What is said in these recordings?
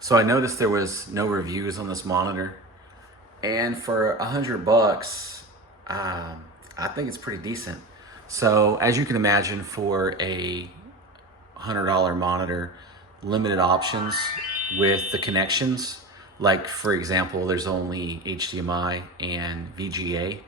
So I noticed there was no reviews on this monitor, and for $100, I think it's pretty decent. So as you can imagine, for a $100 monitor, limited options with the connections. Like for example, there's only HDMI and VGA.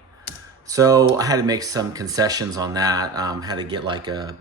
So I had to make some concessions on that. Had to get like an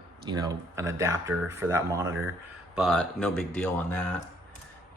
adapter for that monitor, but no big deal on that.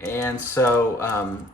And so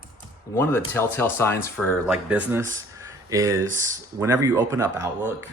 one of the telltale signs for like business is whenever you open up Outlook,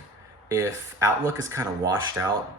if Outlook is kind of washed out,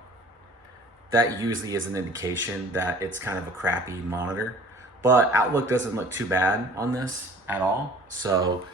that usually is an indication that it's kind of a crappy monitor. But Outlook doesn't look too bad on this at all. So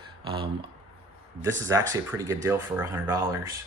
this is actually a pretty good deal for $100.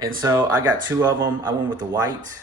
And so I got two of them. I went with the white,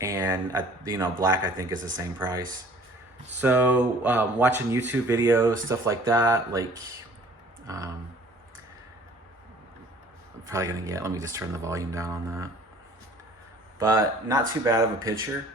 and black I think is the same price. So watching YouTube videos, stuff like that, like I'm probably gonna let me just turn the volume down on that. But not too bad of a picture.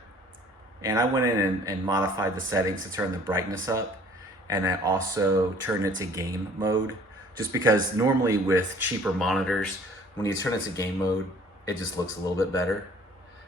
And I went in and modified the settings to turn the brightness up, and I also turned it to game mode, just because normally with cheaper monitors, when you turn it to game mode, it just looks a little bit better.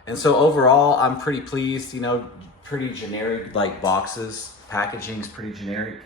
And so overall, I'm pretty pleased. Pretty generic like boxes. Packaging's pretty generic.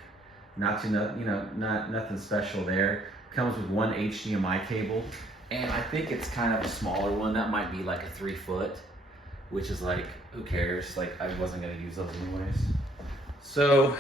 Not nothing special there. Comes with one HDMI cable, and I think it's kind of a smaller one. That might be like a 3 foot, which is like, who cares? Like, I wasn't gonna use those anyways. So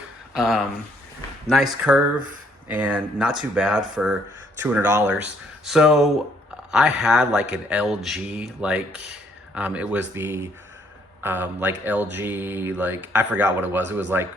nice curve and not too bad for $200. So I had like an LG, it was the LG, I forgot what it was. It was like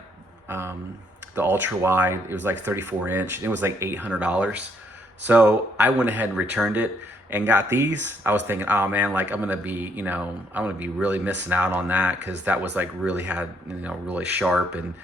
the ultra wide. It was like 34 inch. It was like $800. So I went ahead and returned it and got these. I was thinking, oh man, like I'm gonna be really missing out on that, because that was like really sharp and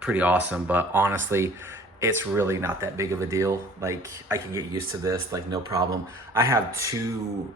pretty awesome. But honestly, it's really not that big of a deal. Like, I can get used to this, like no problem. I have two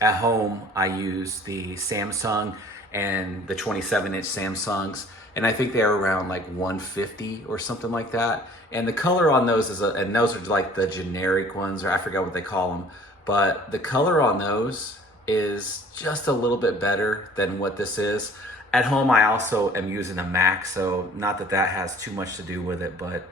at home. I use the Samsung and the 27-inch Samsungs, and I think they're around like 150 or something like that. And the color on those and those are like the generic ones, or I forgot what they call them, but the color on those is just a little bit better than what this is. At home, I also am using a Mac, so not that that has too much to do with it, but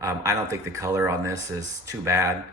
I don't think the color on this is too bad.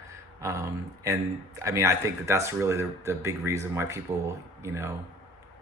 And I mean, I think that that's really the big reason why people,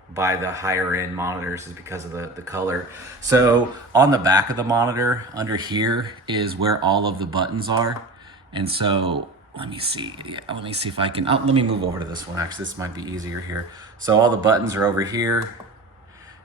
buy the higher end monitors, is because of the color. So on the back of the monitor, under here is where all of the buttons are. And so let me see if I can, let me move over to this one. Actually, this might be easier here. So all the buttons are over here.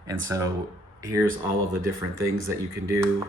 And so here's all of the different things that you can do.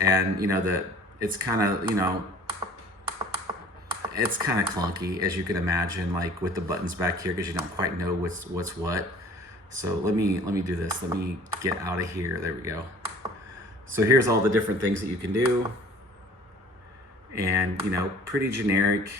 And it's kind of, it's kind of clunky, as you can imagine, like with the buttons back here, because you don't quite know what's what. So let me do this. Let me get out of here. There we go. So here's all the different things that you can do. And pretty generic,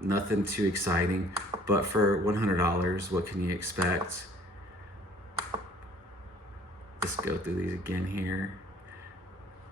nothing too exciting, but for $100, what can you expect? Let's go through these again here.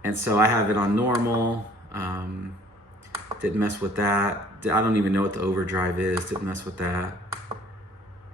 And so I have it on normal. Didn't mess with that. I don't even know what the overdrive is. Didn't mess with that.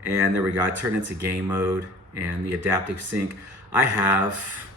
And there we go. I turned it to game mode and the adaptive sync. I have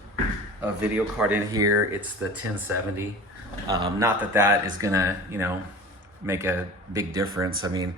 a video card in here. It's the 1070. Not that that is gonna, make a big difference. I mean,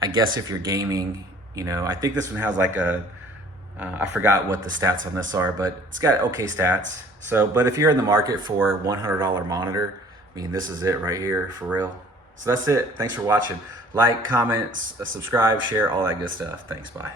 I guess if you're gaming, I think this one has like I forgot what the stats on this are, but it's got okay stats. So, but if you're in the market for a $100 monitor, I mean, this is it right here, for real. So that's it. Thanks for watching. Like, comment, subscribe, share, all that good stuff. Thanks, bye.